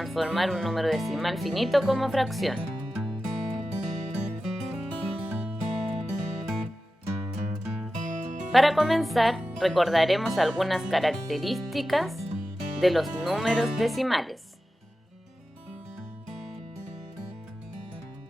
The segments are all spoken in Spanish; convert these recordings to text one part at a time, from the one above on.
transformar un número decimal finito como fracción. Para comenzar, recordaremos algunas características de los números decimales.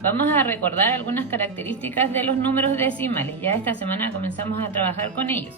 Vamos a recordar algunas características de los números decimales. Ya esta semana comenzamos a trabajar con ellos.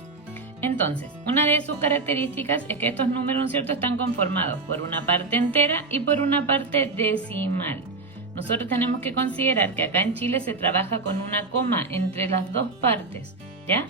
Entonces, una de sus características es que estos números, ¿no es cierto?, están conformados por una parte entera y por una parte decimal. Nosotros tenemos que considerar que acá en Chile se trabaja con una coma entre las dos partes, ¿ya?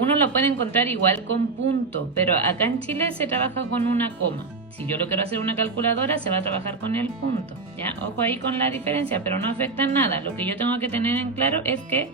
Uno lo puede encontrar igual con punto, pero acá en Chile se trabaja con una coma. Si yo lo quiero hacer una calculadora, se va a trabajar con el punto, ¿ya? Ojo ahí con la diferencia, pero no afecta en nada. Lo que yo tengo que tener en claro es que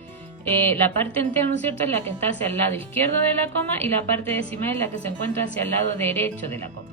la parte entera, ¿no es cierto?, es la que está hacia el lado izquierdo de la coma y la parte decimal es la que se encuentra hacia el lado derecho de la coma.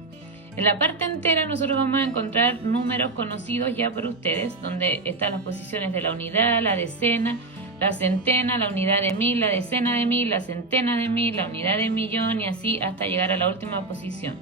En la parte entera nosotros vamos a encontrar números conocidos ya por ustedes, donde están las posiciones de la unidad, la decena, la centena, la unidad de mil, la decena de mil, la centena de mil, la unidad de millón y así hasta llegar a la última posición.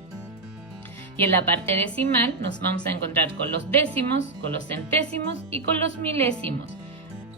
Y en la parte decimal nos vamos a encontrar con los décimos, con los centésimos y con los milésimos,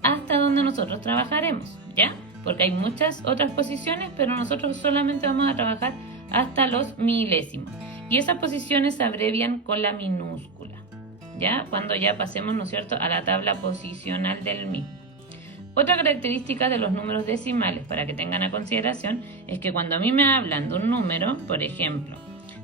hasta donde nosotros trabajaremos, ¿ya? Porque hay muchas otras posiciones, pero nosotros solamente vamos a trabajar hasta los milésimos. Y esas posiciones se abrevian con la minúscula, ¿ya? Cuando ya pasemos, ¿no es cierto?, a la tabla posicional del mismo. Otra característica de los números decimales, para que tengan a consideración, es que cuando a mí me hablan de un número, por ejemplo,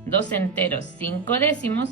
2 enteros 5 décimos,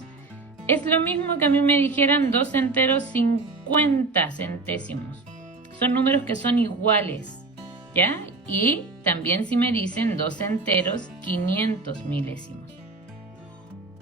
es lo mismo que a mí me dijeran 2 enteros 50 centésimos. Son números que son iguales, ¿ya? Y también si me dicen 2 enteros 500 milésimos.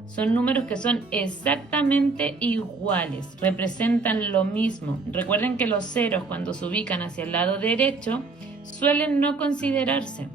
Son números que son exactamente iguales, representan lo mismo. Recuerden que los ceros, cuando se ubican hacia el lado derecho, suelen no considerarse.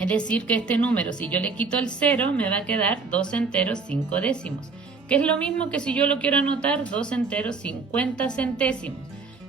Es decir, que este número, si yo le quito el 0, me va a quedar 2 enteros 5 décimos, que es lo mismo que si yo lo quiero anotar 2 enteros 50 centésimos.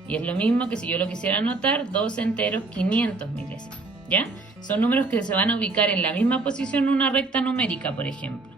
Y es lo mismo que si yo lo quisiera anotar 2 enteros 500 milésimos, ¿ya? Son números que se van a ubicar en la misma posición en una recta numérica, por ejemplo.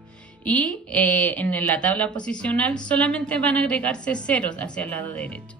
Y en la tabla posicional solamente van a agregarse ceros hacia el lado derecho.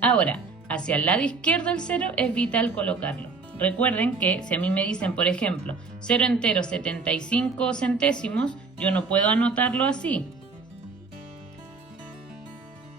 Ahora, hacia el lado izquierdo el 0 es vital colocarlo. Recuerden que si a mí me dicen, por ejemplo, 0 enteros 75 centésimos, yo no puedo anotarlo así.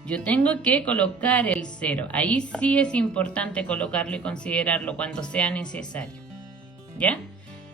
Yo tengo que colocar el 0. Ahí sí es importante colocarlo y considerarlo cuando sea necesario, ¿ya?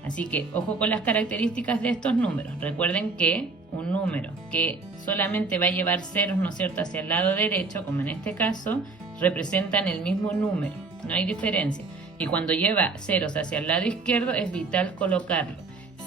Así que ojo con las características de estos números. Recuerden que un número que solamente va a llevar ceros, ¿no es cierto?, hacia el lado derecho, como en este caso, representan el mismo número. No hay diferencia. Y cuando lleva ceros hacia el lado izquierdo es vital colocarlo,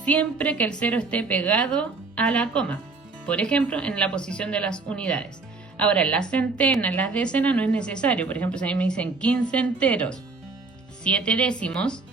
siempre que el 0 esté pegado a la coma. Por ejemplo, en la posición de las unidades. Ahora, en las centenas, en las decenas no es necesario. Por ejemplo, si a mí me dicen 15 enteros 7 décimos,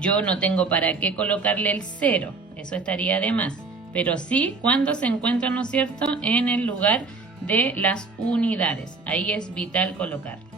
yo no tengo para qué colocarle el 0, eso estaría de más. Pero sí cuando se encuentra, ¿no es cierto?, en el lugar de las unidades. Ahí es vital colocarlo.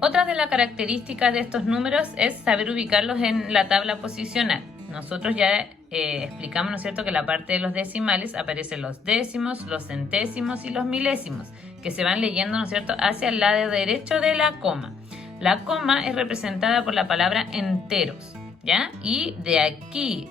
Otra de las características de estos números es saber ubicarlos en la tabla posicional. Nosotros ya explicamos, ¿no es cierto?, que en la parte de los decimales aparecen los décimos, los centésimos y los milésimos, que se van leyendo, ¿no es cierto?, hacia el lado derecho de la coma. La coma es representada por la palabra enteros, ¿ya? Y de aquí,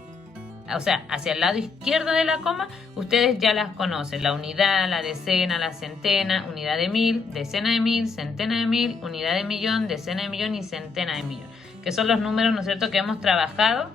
o sea, hacia el lado izquierdo de la coma, ustedes ya las conocen. La unidad, la decena, la centena, unidad de mil, decena de mil, centena de mil, unidad de millón, decena de millón y centena de millón, que son los números, ¿no es cierto?, que hemos trabajado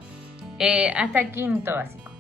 hasta quinto básico.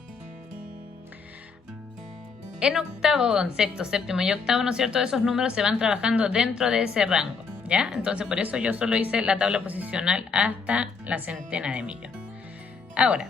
En octavo, en sexto, séptimo y octavo, ¿no es cierto?, esos números se van trabajando dentro de ese rango, ¿ya? Entonces por eso yo solo hice la tabla posicional hasta la centena de millón. Ahora,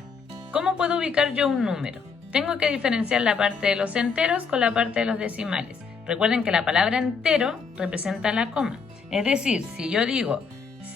¿cómo puedo ubicar yo un número? Tengo que diferenciar la parte de los enteros con la parte de los decimales. Recuerden que la palabra entero representa la coma. Es decir, si yo digo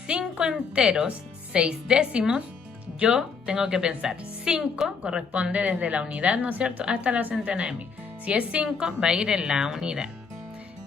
5 enteros 6 décimos, yo tengo que pensar 5 corresponde desde la unidad, ¿no es cierto?, hasta la centena de mil. Si es 5, va a ir en la unidad.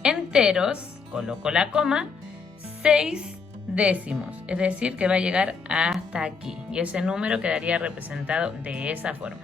Enteros, coloco la coma. 6 décimos, es decir, que va a llegar hasta aquí y ese número quedaría representado de esa forma.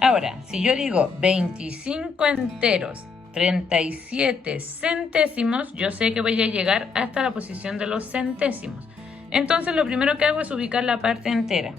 Ahora, si yo digo 25 enteros 37 centésimos, yo sé que voy a llegar hasta la posición de los centésimos. Entonces lo primero que hago es ubicar la parte entera.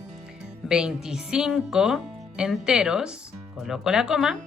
25 enteros, coloco la coma,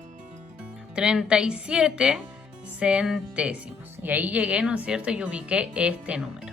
37 centésimos. Y ahí llegué, ¿no es cierto? Y ubiqué este número.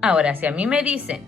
Ahora, si a mí me dicen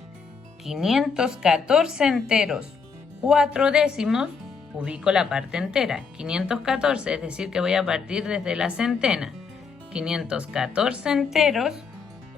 514 enteros, 4 décimos, ubico la parte entera. 514, es decir, que voy a partir desde la centena. 514 enteros,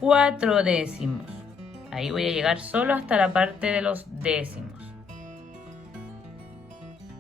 4 décimos. Ahí voy a llegar solo hasta la parte de los décimos.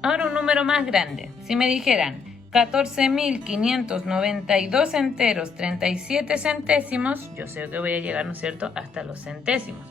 Ahora un número más grande. Si me dijeran 14.592 enteros, 37 centésimos, yo sé que voy a llegar, ¿no es cierto?, hasta los centésimos.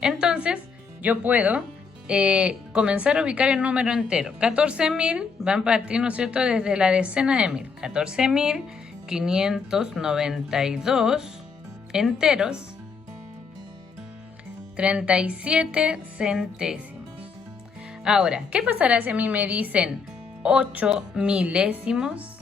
Entonces, yo puedo comenzar a ubicar el número entero. 14.000 van a partir, ¿no es cierto?, desde la decena de 1000. 14.592 enteros, 37 centésimos. Ahora, ¿qué pasará si a mí me dicen 8 milésimos?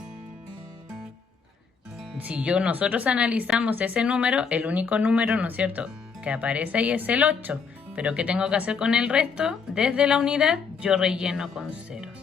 Si nosotros analizamos ese número, el único número, ¿no es cierto?, que aparece ahí es el 8. Pero ¿qué tengo que hacer con el resto? Desde la unidad yo relleno con ceros.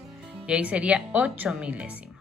Y ahí sería 8 milésimos.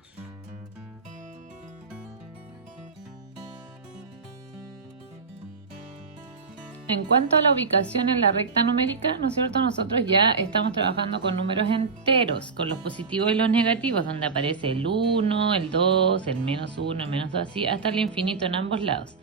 En cuanto a la ubicación en la recta numérica, ¿no es cierto? Nosotros ya estamos trabajando con números enteros, con los positivos y los negativos, donde aparece el 1, el 2, el menos 1, el menos 2, así, hasta el infinito en ambos lados.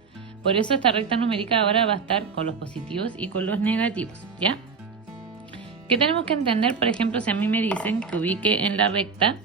Por eso esta recta numérica ahora va a estar con los positivos y con los negativos, ¿ya? ¿Qué tenemos que entender? Por ejemplo, si a mí me dicen que ubique en la recta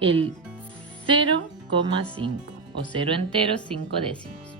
el 0,5 o 0 enteros 5 décimos.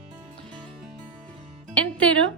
Entero,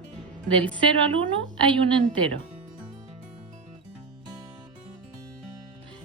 del 0 al 1 hay un entero.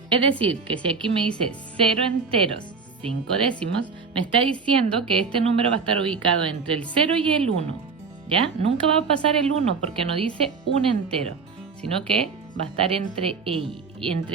Es decir, que si aquí me dice 0 enteros 5 décimos, me está diciendo que este número va a estar ubicado entre el 0 y el 1, ¿ya? Nunca va a pasar el 1 porque no dice un entero, sino que va a estar entre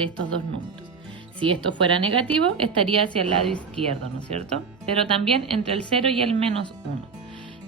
estos dos números. Si esto fuera negativo, estaría hacia el lado izquierdo, ¿no es cierto? Pero también entre el 0 y el menos 1.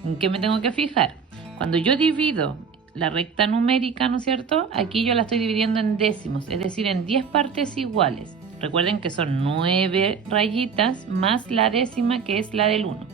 ¿En qué me tengo que fijar? Cuando yo divido la recta numérica, ¿no es cierto? Aquí yo la estoy dividiendo en décimos, es decir, en 10 partes iguales. Recuerden que son 9 rayitas más la décima, que es la del 1.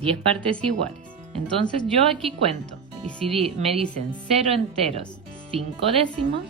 10 partes iguales. Entonces yo aquí cuento. Y si me dicen 0 enteros 5 décimos,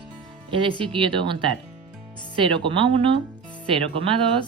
es decir que yo tengo que contar 0,1, 0,2,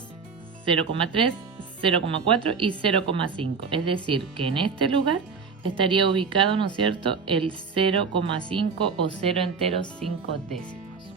0,3, 0,4 y 0,5. Es decir que en este lugar estaría ubicado, ¿no es cierto?, el 0,5 o 0 enteros 5 décimos.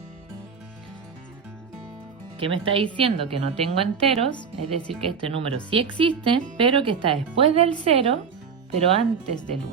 ¿Qué me está diciendo? Que no tengo enteros, es decir que este número sí existe, pero que está después del 0, pero antes del 1.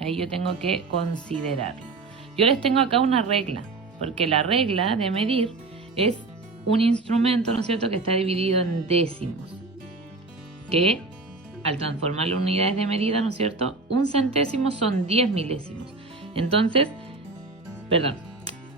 Ahí yo tengo que considerarlo. Yo les tengo acá una regla, porque la regla de medir es un instrumento, ¿no es cierto?, que está dividido en décimos, que al transformarlo en unidades de medida, ¿no es cierto?, un centésimo son 10 milésimos. Entonces,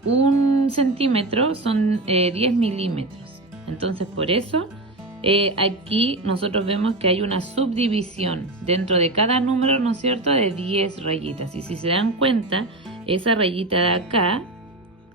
un centímetro son 10 milímetros. Entonces, por eso, aquí nosotros vemos que hay una subdivisión dentro de cada número, ¿no es cierto?, de 10 rayitas. Y si se dan cuenta, esa rayita de acá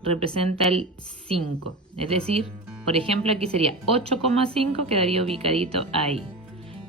representa el 5. Es decir, por ejemplo, aquí sería 8,5, quedaría ubicadito ahí.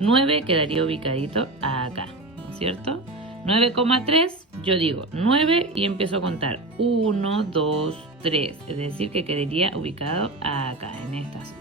9 quedaría ubicadito acá, ¿no es cierto? 9,3, yo digo 9 y empiezo a contar 1, 2, 3, es decir que quedaría ubicado acá, en esta zona.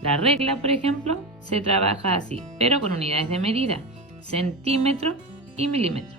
La regla, por ejemplo, se trabaja así, pero con unidades de medida, centímetro y milímetro,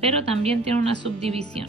pero también tiene una subdivisión,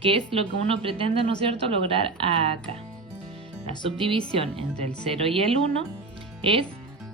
que es lo que uno pretende, ¿no es cierto?, lograr acá. La subdivisión entre el 0 y el 1 es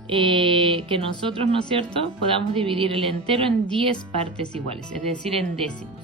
que nosotros, ¿no es cierto?, podamos dividir el entero en 10 partes iguales, es decir, en décimos.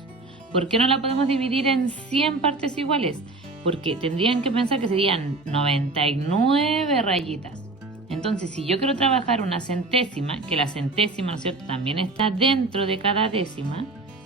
¿Por qué no la podemos dividir en 100 partes iguales? Porque tendrían que pensar que serían 99 rayitas. Entonces, si yo quiero trabajar una centésima, que la centésima, ¿no es cierto?, también está dentro de cada décima,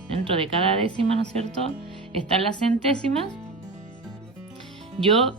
¿no es cierto?, están las centésimas. Yo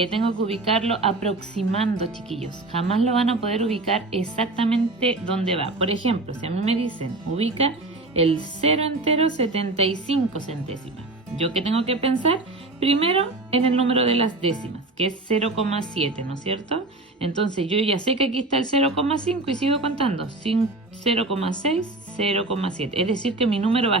tengo que ubicarlo aproximando, chiquillos. Jamás lo van a poder ubicar exactamente dónde va. Por ejemplo, si a mí me dicen, ubica el 0 entero 75 centésimas. ¿Yo qué tengo que pensar? Primero en el número de las décimas, que es 0,7, ¿no es cierto? Entonces yo ya sé que aquí está el 0,5 y sigo contando. 0,6, 0,7. Es decir que mi número va a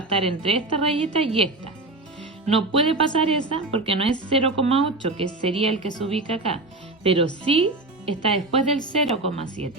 estar entre esta rayita y esta. No puede pasar esa porque no es 0,8, que sería el que se ubica acá, pero sí está después del 0,7.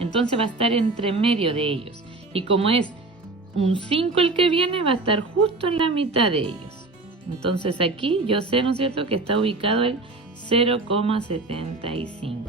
Entonces va a estar entre medio de ellos. Y como es un 5 el que viene, va a estar justo en la mitad de ellos. Entonces aquí yo sé, ¿no es cierto?, que está ubicado el 0,75.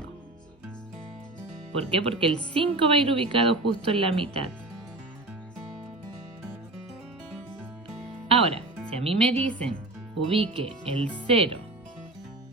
¿Por qué? Porque el 5 va a ir ubicado justo en la mitad. Ahora, si a mí me dicen ubique el 0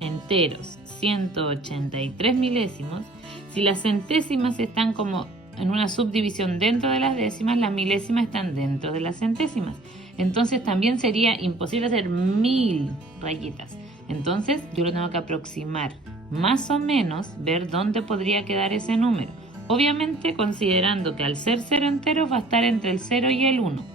enteros 183 milésimos, si las centésimas están como en una subdivisión dentro de las décimas, las milésimas están dentro de las centésimas. Entonces también sería imposible hacer 1000 rayitas. Entonces yo lo tengo que aproximar, más o menos ver dónde podría quedar ese número. Obviamente considerando que al ser 0 enteros va a estar entre el 0 y el 1.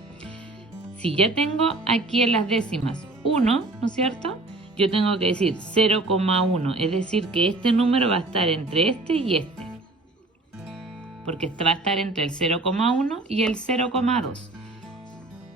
Si ya tengo aquí en las décimas 1, ¿no es cierto?, yo tengo que decir 0,1, es decir que este número va a estar entre este y este, porque va a estar entre el 0,1 y el 0,2.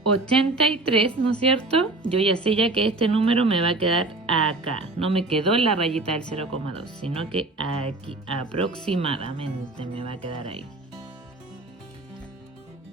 83, ¿no es cierto? Yo ya sé ya que este número me va a quedar acá, no me quedó en la rayita del 0,2, sino que aquí aproximadamente me va a quedar ahí.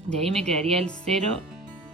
De ahí me quedaría el 0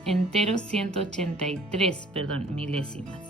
enteros 183, milésimas.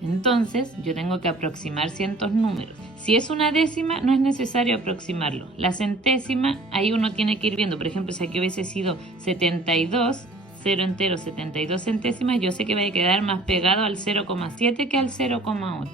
Entonces yo tengo que aproximar ciertos números. Si es una décima no es necesario aproximarlo. La centésima, ahí uno tiene que ir viendo. Por ejemplo, si aquí hubiese sido 72, 0 enteros 72 centésimas, yo sé que va a quedar más pegado al 0,7 que al 0,8.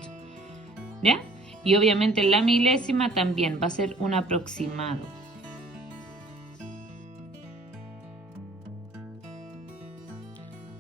¿Ya? Y obviamente la milésima también va a ser un aproximado.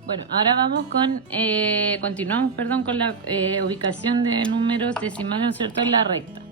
Bueno, ahora vamos continuamos con la ubicación de números decimales, ¿no es cierto?, en la recta.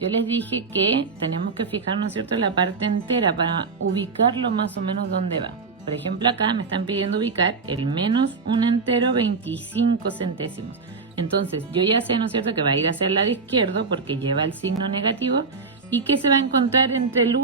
Yo les dije que tenemos que fijarnos, ¿no es cierto?, en la parte entera para ubicarlo más o menos dónde va. Por ejemplo, acá me están pidiendo ubicar el menos un entero 25 centésimos. Entonces, yo ya sé, ¿no es cierto?, que va a ir hacia el lado izquierdo porque lleva el signo negativo y que se va a encontrar entre el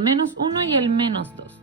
menos 1 y el menos 2.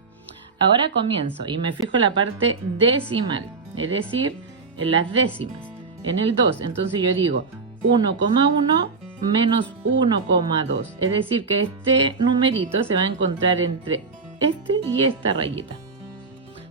Ahora comienzo y me fijo en la parte decimal, es decir, en las décimas, en el 2. Entonces yo digo 1,1 menos 1,2. Es decir, que este numerito se va a encontrar entre este y esta rayita.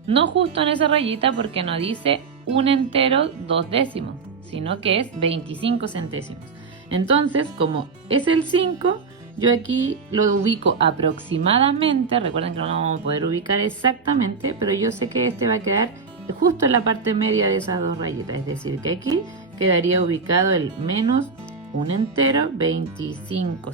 No justo en esa rayita porque no dice un entero 2 décimos, sino que es 25 centésimos. Entonces, como es el 5... yo aquí lo ubico aproximadamente, recuerden que no lo vamos a poder ubicar exactamente, pero yo sé que este va a quedar justo en la parte media de esas dos rayitas, es decir, que aquí quedaría ubicado el menos un entero 25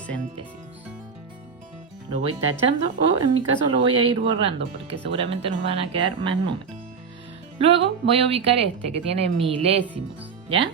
centésimos. Lo voy tachando o en mi caso lo voy a ir borrando porque seguramente nos van a quedar más números. Luego voy a ubicar este que tiene milésimos, ¿ya?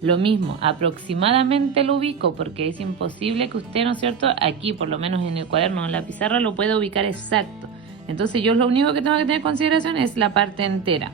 Lo mismo, aproximadamente lo ubico porque es imposible que usted, ¿no es cierto?, aquí por lo menos en el cuaderno o en la pizarra lo pueda ubicar exacto. Entonces yo lo único que tengo que tener en consideración es la parte entera.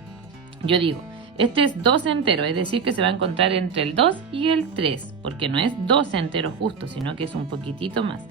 Yo digo, este es 2 enteros, es decir que se va a encontrar entre el 2 y el 3, porque no es 2 enteros justo, sino que es un poquitito más.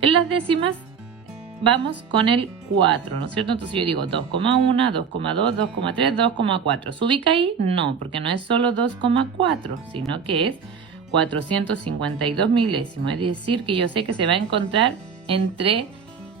En las décimas vamos con el 4, ¿no es cierto? Entonces yo digo 2,1, 2,2, 2,3, 2,4. ¿Se ubica ahí? No, porque no es solo 2,4, sino que es 452 milésimos. Es decir, que yo sé que se va a encontrar entre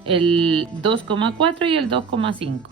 el 2,4 y el 2,5.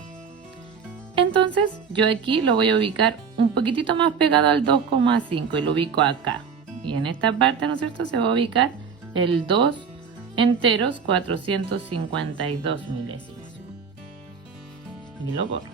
Entonces yo aquí lo voy a ubicar un poquitito más pegado al 2,5 y lo ubico acá. Y en esta parte, ¿no es cierto?, se va a ubicar el 2 enteros 452 milésimos. Y lo borro.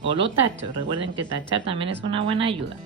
O lo tacho. Recuerden que tachar también es una buena ayuda.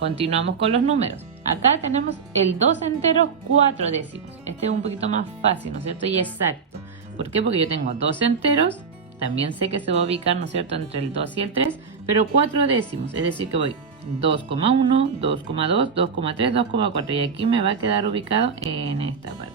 Continuamos con los números. Acá tenemos el 2 enteros 4 décimos. Este es un poquito más fácil, ¿no es cierto? Y exacto. ¿Por qué? Porque yo tengo 2 enteros. También sé que se va a ubicar, ¿no es cierto?, entre el 2 y el 3. Pero 4 décimos. Es decir que voy 2,1, 2,2, 2,3, 2,4. Y aquí me va a quedar ubicado en esta parte.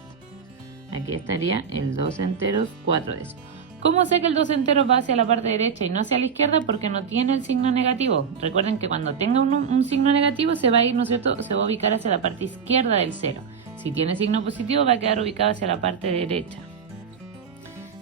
Aquí estaría el 2 enteros 4 décimos. ¿Cómo sé que el 2 enteros va hacia la parte derecha y no hacia la izquierda? Porque no tiene el signo negativo. Recuerden que cuando tenga un signo negativo se va a ir, ¿no es cierto?, se va a ubicar hacia la parte izquierda del 0. Si tiene signo positivo va a quedar ubicado hacia la parte derecha.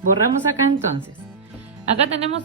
Borramos acá entonces. Acá tenemos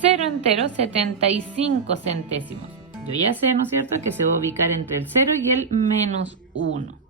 0 enteros 75 centésimos. Yo ya sé, ¿no es cierto?, que se va a ubicar entre el 0 y el menos 1.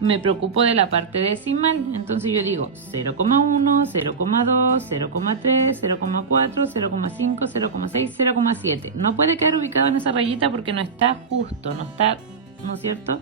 Me preocupo de la parte decimal, entonces yo digo 0,1, 0,2, 0,3, 0,4, 0,5, 0,6, 0,7. No puede quedar ubicado en esa rayita porque no está justo, no está, ¿no es cierto?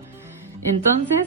Entonces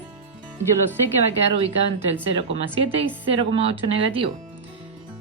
yo lo sé que va a quedar ubicado entre el 0,7 y 0,8 negativo.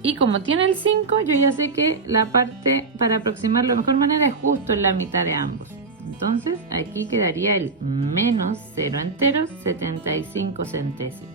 Y como tiene el 5, yo ya sé que la parte para aproximarlo de mejor manera es justo en la mitad de ambos. Entonces aquí quedaría el menos 0 enteros 75 centésimos.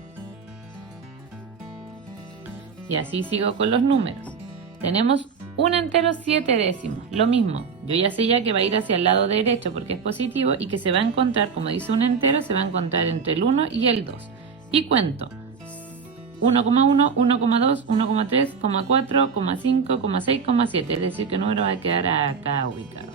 Y así sigo con los números. Tenemos 1 entero 7 décimos. Lo mismo, yo ya sé ya que va a ir hacia el lado derecho porque es positivo y que se va a encontrar, como dice un entero, se va a encontrar entre el 1 y el 2. Y cuento 1,1, 1,2, 1,3, 4, 5, 6, 7. Es decir que el número va a quedar acá ubicado.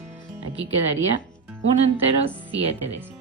Aquí quedaría 1 entero 7 décimos.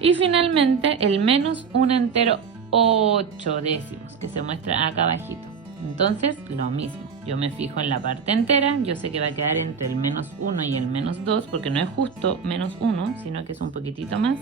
Y finalmente el menos 1 entero 8 décimos, que se muestra acá abajito. Entonces lo mismo, yo me fijo en la parte entera, yo sé que va a quedar entre el menos 1 y el menos 2, porque no es justo menos 1, sino que es un poquitito más.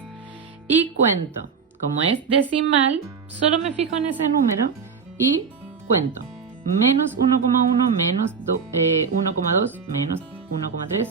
Y cuento, como es decimal, solo me fijo en ese número y cuento. Menos 1,1, menos 1,2, menos 1,3,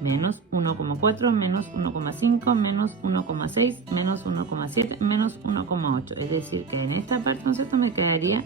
menos 1,4, menos 1,5, menos 1,6, menos 1,7, menos 1,8. Es decir, que en esta parte, ¿no es cierto?, me quedaría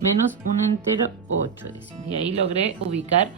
menos 1 entero 8 décimos. Y ahí logré ubicar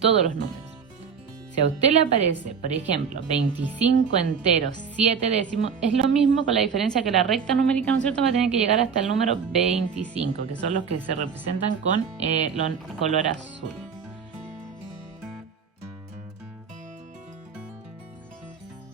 todos los números. Si a usted le aparece, por ejemplo, 25 enteros 7 décimos, es lo mismo con la diferencia que la recta numérica, ¿no es cierto?, va a tener que llegar hasta el número 25, que son los que se representan con color azul.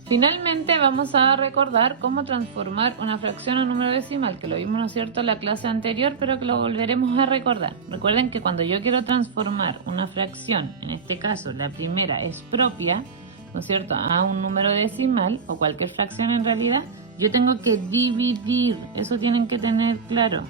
Finalmente vamos a recordar cómo transformar una fracción a número decimal, que lo vimos, ¿no es cierto?, en la clase anterior, pero que lo volveremos a recordar. Recuerden que cuando yo quiero transformar una fracción, en este caso la primera es propia, ¿no es cierto?, a un número decimal, o cualquier fracción en realidad, yo tengo que dividir. Eso tienen que tener claro,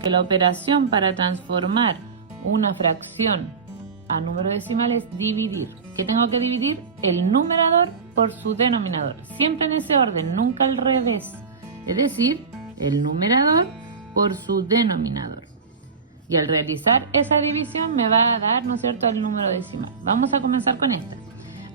que la operación para transformar una fracción a número decimal es dividir. ¿Qué tengo que dividir? El numerador por su denominador. Siempre en ese orden, nunca al revés. Es decir, el numerador por su denominador. Y al realizar esa división me va a dar, ¿no es cierto?, el número decimal. Vamos a comenzar con esta.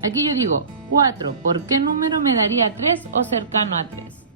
Aquí yo digo 4. ¿Por qué número me daría 3 o cercano a 3?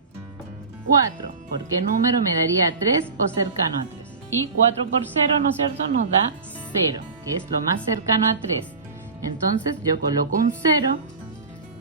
4. ¿Por qué número me daría 3 o cercano a 3? Y 4 por 0, ¿no es cierto?, nos da 0, que es lo más cercano a 3. Entonces yo coloco un 0,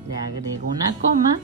le agrego una coma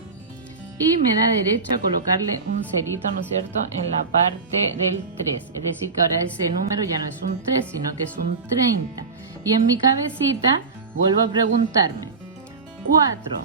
y me da derecho a colocarle un cerito, ¿no es cierto?, en la parte del 3. Es decir, que ahora ese número ya no es un 3, sino que es un 30. Y en mi cabecita vuelvo a preguntarme, 4,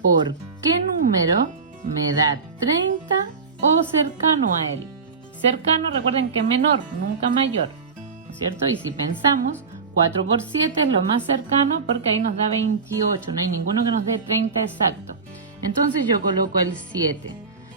¿por qué número me da 30 o cercano a él? Cercano, recuerden que menor, nunca mayor, ¿no es cierto? Y si pensamos, 4 por 7 es lo más cercano porque ahí nos da 28, no hay ninguno que nos dé 30 exacto. Entonces yo coloco el 7.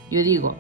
Yo digo,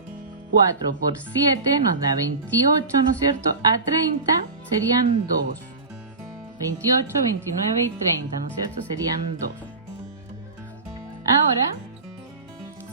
4 por 7 nos da 28, ¿no es cierto? A 30 serían 2. 28, 29 y 30, ¿no es cierto? Serían 2. Ahora,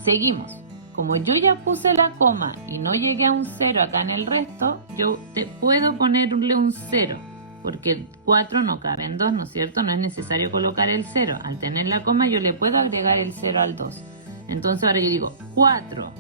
seguimos. Como yo ya puse la coma y no llegué a un 0 acá en el resto, yo puedo ponerle un 0. Porque 4 no cabe en 2, ¿no es cierto? No es necesario colocar el 0. Al tener la coma yo le puedo agregar el 0 al 2. Entonces ahora yo digo 4.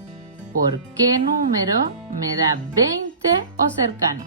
¿Por qué número me da 20 o cercano?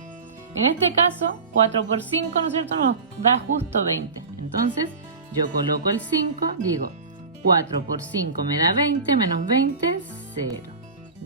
En este caso, 4 por 5, ¿no es cierto?, nos da justo 20. Entonces yo coloco el 5, digo 4 por 5 me da 20, menos 20, 0.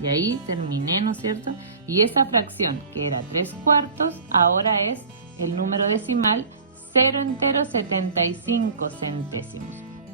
Y ahí terminé, ¿no es cierto? Y esa fracción, que era 3/4, ahora es el número decimal 0,75,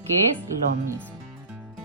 que es lo mismo.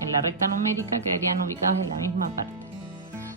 En la recta numérica quedarían ubicados en la misma parte.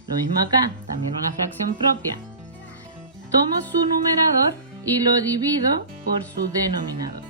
Lo mismo acá, también una fracción propia. Tomo su numerador y lo divido por su denominador.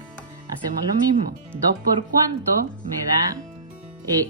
Hacemos lo mismo. 2 por cuánto me da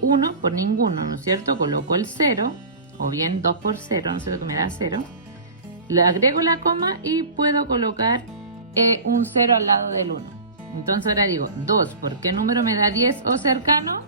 1 por ninguno, ¿no es cierto? Coloco el 0, o bien 2 por 0, no sé lo que me da 0. Le agrego la coma y puedo colocar un 0 al lado del 1. Entonces ahora digo, 2, ¿por qué número me da 10 o cercano?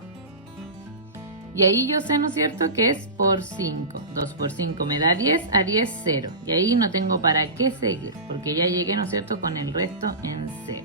Y ahí yo sé, ¿no es cierto?, que es por 5. 2 por 5 me da 10, a 10, 0. Y ahí no tengo para qué seguir, porque ya llegué, ¿no es cierto?, con el resto en 0.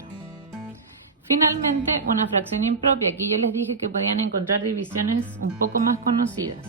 Finalmente, una fracción impropia. Aquí yo les dije que podían encontrar divisiones un poco más conocidas.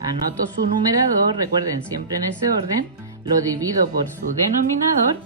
Anoto su numerador, recuerden siempre en ese orden, lo divido por su denominador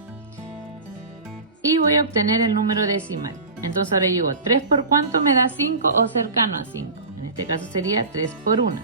y voy a obtener el número decimal. Entonces ahora digo, 3 por cuánto me da 5 o cercano a 5. En este caso sería 3 por 1.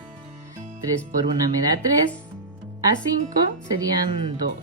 3 por 1 me da 3, a 5 serían 2.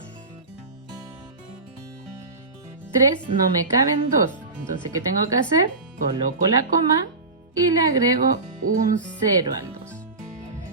3 no me caben 2, entonces ¿qué tengo que hacer? Coloco la coma y le agrego un 0 al 2.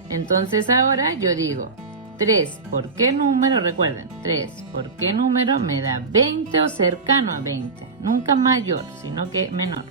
Entonces ahora yo digo, 3 por qué número, recuerden, 3 por qué número me da 20 o cercano a 20, nunca mayor, sino que menor.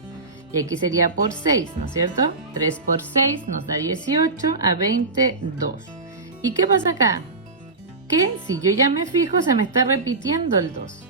Y aquí sería por 6, ¿no es cierto? 3 por 6 nos da 18, a 20, 2. ¿Y qué pasa acá? Que si yo ya me fijo, se me está repitiendo el 2.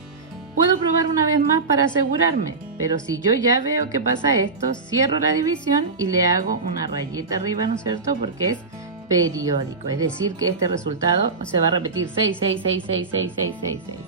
Puedo probar una vez más para asegurarme, pero si yo ya veo que pasa esto, cierro la división y le hago una rayita arriba, ¿no es cierto? Porque es periódico, es decir que este resultado se va a repetir 6, 6, 6, 6, 6, 6, 6, 6.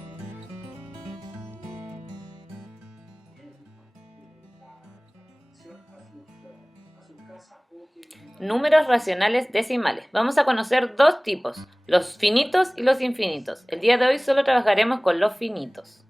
Números racionales decimales. Vamos a conocer dos tipos, los finitos y los infinitos. El día de hoy solo trabajaremos con los finitos.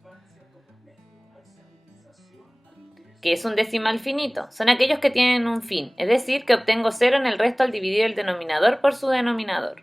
¿Qué es un decimal finito? Son aquellos que tienen un fin, es decir, que obtengo 0 en el resto al dividir el denominador por su denominador.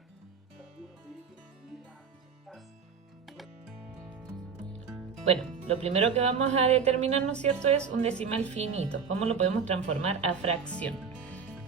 Bueno, lo primero que vamos a determinar, ¿no es cierto?, es un decimal finito. ¿Cómo lo podemos transformar a fracción?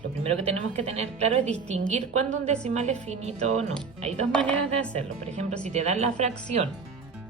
Lo primero que tenemos que tener claro es distinguir cuándo un decimal es finito o no. Hay dos maneras de hacerlo. Por ejemplo, si te dan la fracción,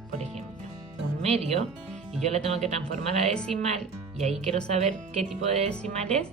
por ejemplo, un medio, y yo la tengo que transformar a decimal, y ahí quiero saber qué tipo de decimal es,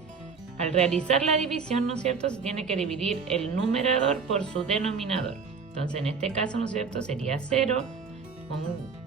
al realizar la división, ¿no es cierto?, se tiene que dividir el numerador por su denominador. Entonces, en este caso, ¿no es cierto?, sería 0,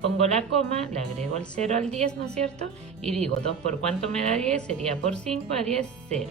pongo la coma, le agrego el 0 al 10, ¿no es cierto?, y digo, 2 por cuánto me da 10, sería por 5, a 10, 0.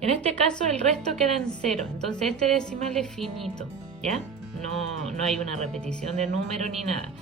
En este caso el resto queda en 0, entonces este decimal es finito, ¿ya? No hay una repetición de número ni nada.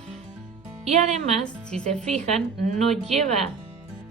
Y además, si se fijan, no lleva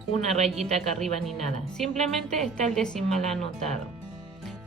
una rayita acá arriba ni nada, simplemente está el decimal anotado.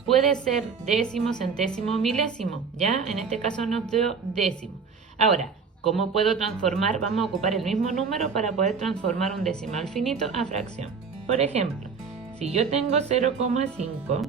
Puede ser décimo, centésimo, milésimo, ¿ya? En este caso nos dio décimo. Ahora, ¿cómo puedo transformar? Vamos a ocupar el mismo número para poder transformar un decimal finito a fracción. Por ejemplo, si yo tengo 0,5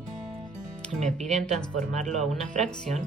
y me piden transformarlo a una fracción,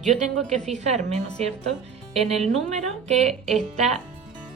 yo tengo que fijarme, ¿no es cierto?, en el número que está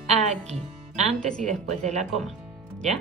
aquí, antes y después de la coma, ¿ya?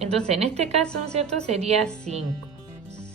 Entonces, en este caso, ¿no es cierto?, sería 5.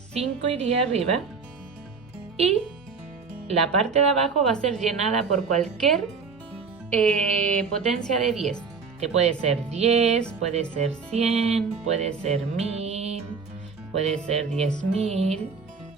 5 iría arriba y la parte de abajo va a ser llenada por cualquier potencia de 10. Que puede ser 10, puede ser 100, puede ser 1000, puede ser 10.000.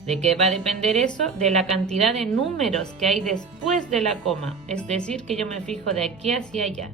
¿De qué va a depender eso? De la cantidad de números que hay después de la coma. Es decir, que yo me fijo de aquí hacia allá.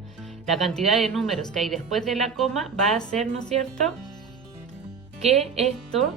La cantidad de números que hay después de la coma va a hacer, ¿no es cierto?, que esto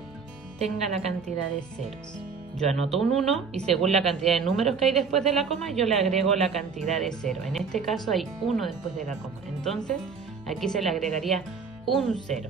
tenga la cantidad de ceros. Yo anoto un 1 y según la cantidad de números que hay después de la coma, yo le agrego la cantidad de 0. En este caso hay 1 después de la coma. Entonces, aquí se le agregaría un 0.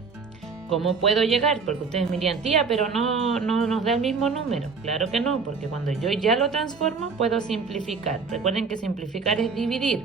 ¿Cómo puedo llegar? Porque ustedes me dirían, tía, pero no nos da el mismo número. Claro que no, porque cuando yo ya lo transformo, puedo simplificar. Recuerden que simplificar es dividir.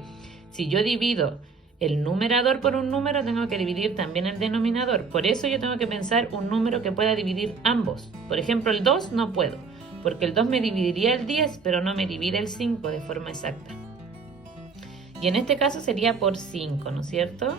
Si yo divido el numerador por un número, tengo que dividir también el denominador. Por eso yo tengo que pensar un número que pueda dividir ambos. Por ejemplo, el 2 no puedo, porque el 2 me dividiría el 10, pero no me divide el 5 de forma exacta. Y en este caso sería por 5, ¿no es cierto?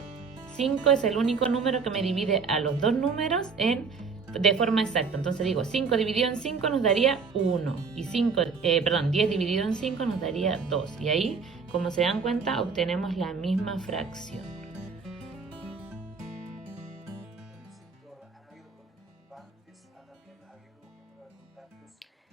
5 es el único número que me divide a los dos números de forma exacta. Entonces digo, 5 dividido en 5 nos daría 1. Y 10 dividido en 5 nos daría 2. Y ahí, como se dan cuenta, obtenemos la misma fracción.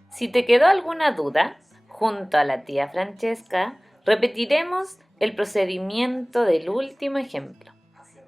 Si te quedó alguna duda, junto a la tía Francesca, repetiremos el procedimiento del último ejemplo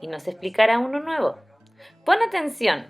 y nos explicará uno nuevo. Pon atención.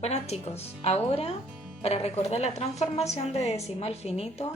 Bueno chicos, ahora para recordar la transformación de decimal finito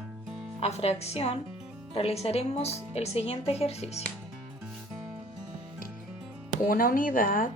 a fracción, realizaremos el siguiente ejercicio. Una unidad,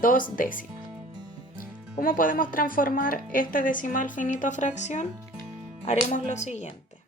2 décimas. ¿Cómo podemos transformar este decimal finito a fracción? Haremos lo siguiente.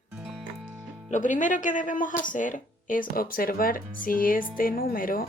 Lo primero que debemos hacer es observar si este número,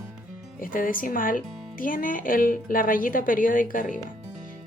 este decimal, tiene la rayita periódica arriba.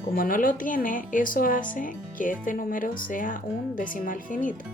Como no lo tiene, eso hace que este número sea un decimal finito.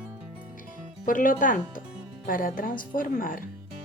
Por lo tanto, para transformar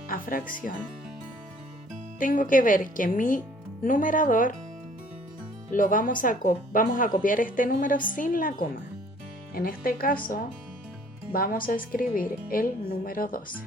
a fracción, tengo que ver que mi numerador vamos a copiar este número sin la coma. En este caso, vamos a escribir el número 12.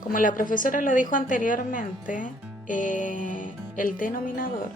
Como la profesora lo dijo anteriormente, el denominador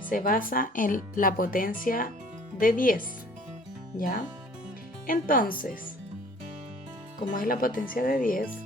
se basa en la potencia de 10, ¿ya? Entonces, como es la potencia de 10,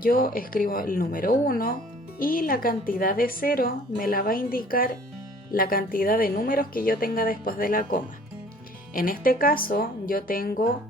yo escribo el número 1 y la cantidad de 0 me la va a indicar la cantidad de números que yo tenga después de la coma. En este caso, yo tengo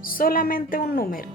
solamente un número.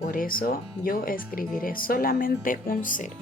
Por eso yo escribiré solamente un 0.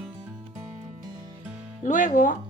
Luego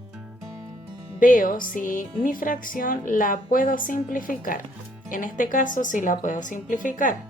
veo si mi fracción la puedo simplificar. En este caso sí la puedo simplificar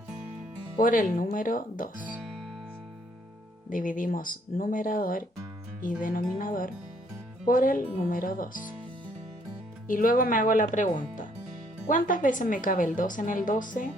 por el número 2. Dividimos numerador y denominador por el número 2. Y luego me hago la pregunta, ¿cuántas veces me cabe el 2 en el 12?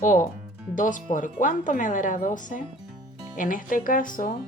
O 2 por cuánto me dará 12? En este caso,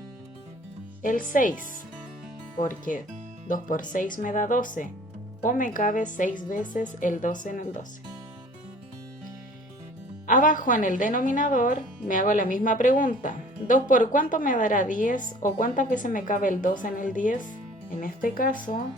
el 6, porque 2 por 6 me da 12, o me cabe 6 veces el 12 en el 12. Abajo en el denominador me hago la misma pregunta, 2 por cuánto me dará 10, o cuántas veces me cabe el 12 en el 10. En este caso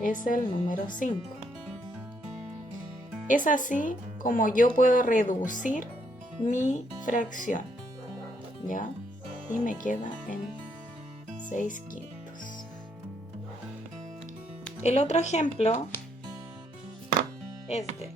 es el número 5. Es así como yo puedo reducir mi fracción, ¿ya? Y me queda en 6/5. El otro ejemplo es de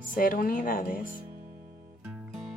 0 unidades,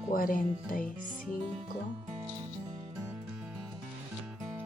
45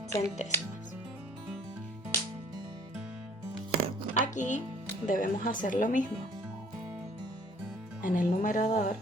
centésimas. Aquí debemos hacer lo mismo. En el numerador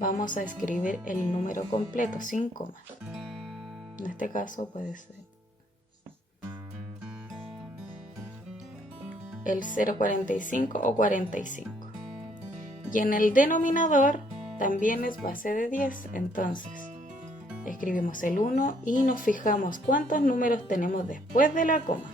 vamos a escribir el número completo sin coma. En este caso puede ser el 0,45 o 45. Y en el denominador también es base de 10, entonces escribimos el 1 y nos fijamos cuántos números tenemos después de la coma.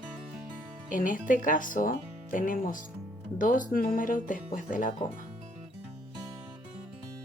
En este caso tenemos 2 números después de la coma.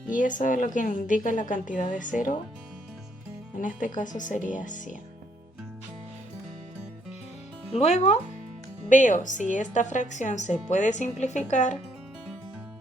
Y eso es lo que indica la cantidad de 0. En este caso sería 100. Luego veo si esta fracción se puede simplificar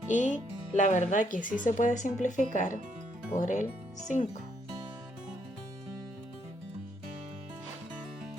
y la verdad que sí se puede simplificar por el 5.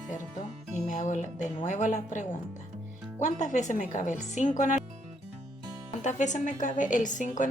¿Cierto? Y me hago de nuevo la pregunta. ¿Cuántas veces me cabe el 5 en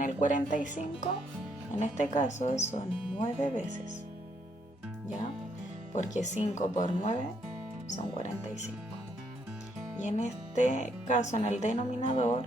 el 45? En este caso son 9 veces. ¿Ya? Porque 5 por 9 son 45. Y en este caso, en el denominador,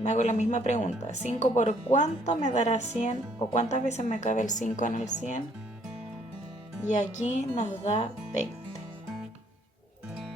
me hago la misma pregunta. 5 por cuánto me dará 100 o cuántas veces me cabe el 5 en el 100. Y aquí nos da 20.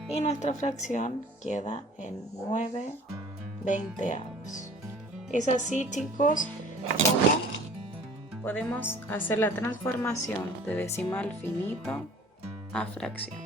Y nuestra fracción queda en 9/20. Es así, chicos, como podemos hacer la transformación de decimal finito a fracción.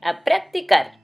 A practicar.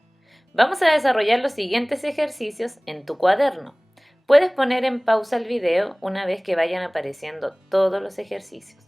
Vamos a desarrollar los siguientes ejercicios en tu cuaderno. Puedes poner en pausa el video una vez que vayan apareciendo todos los ejercicios.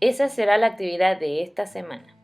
Esa será la actividad de esta semana.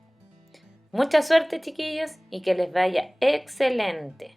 Mucha suerte, chiquillos, y que les vaya excelente.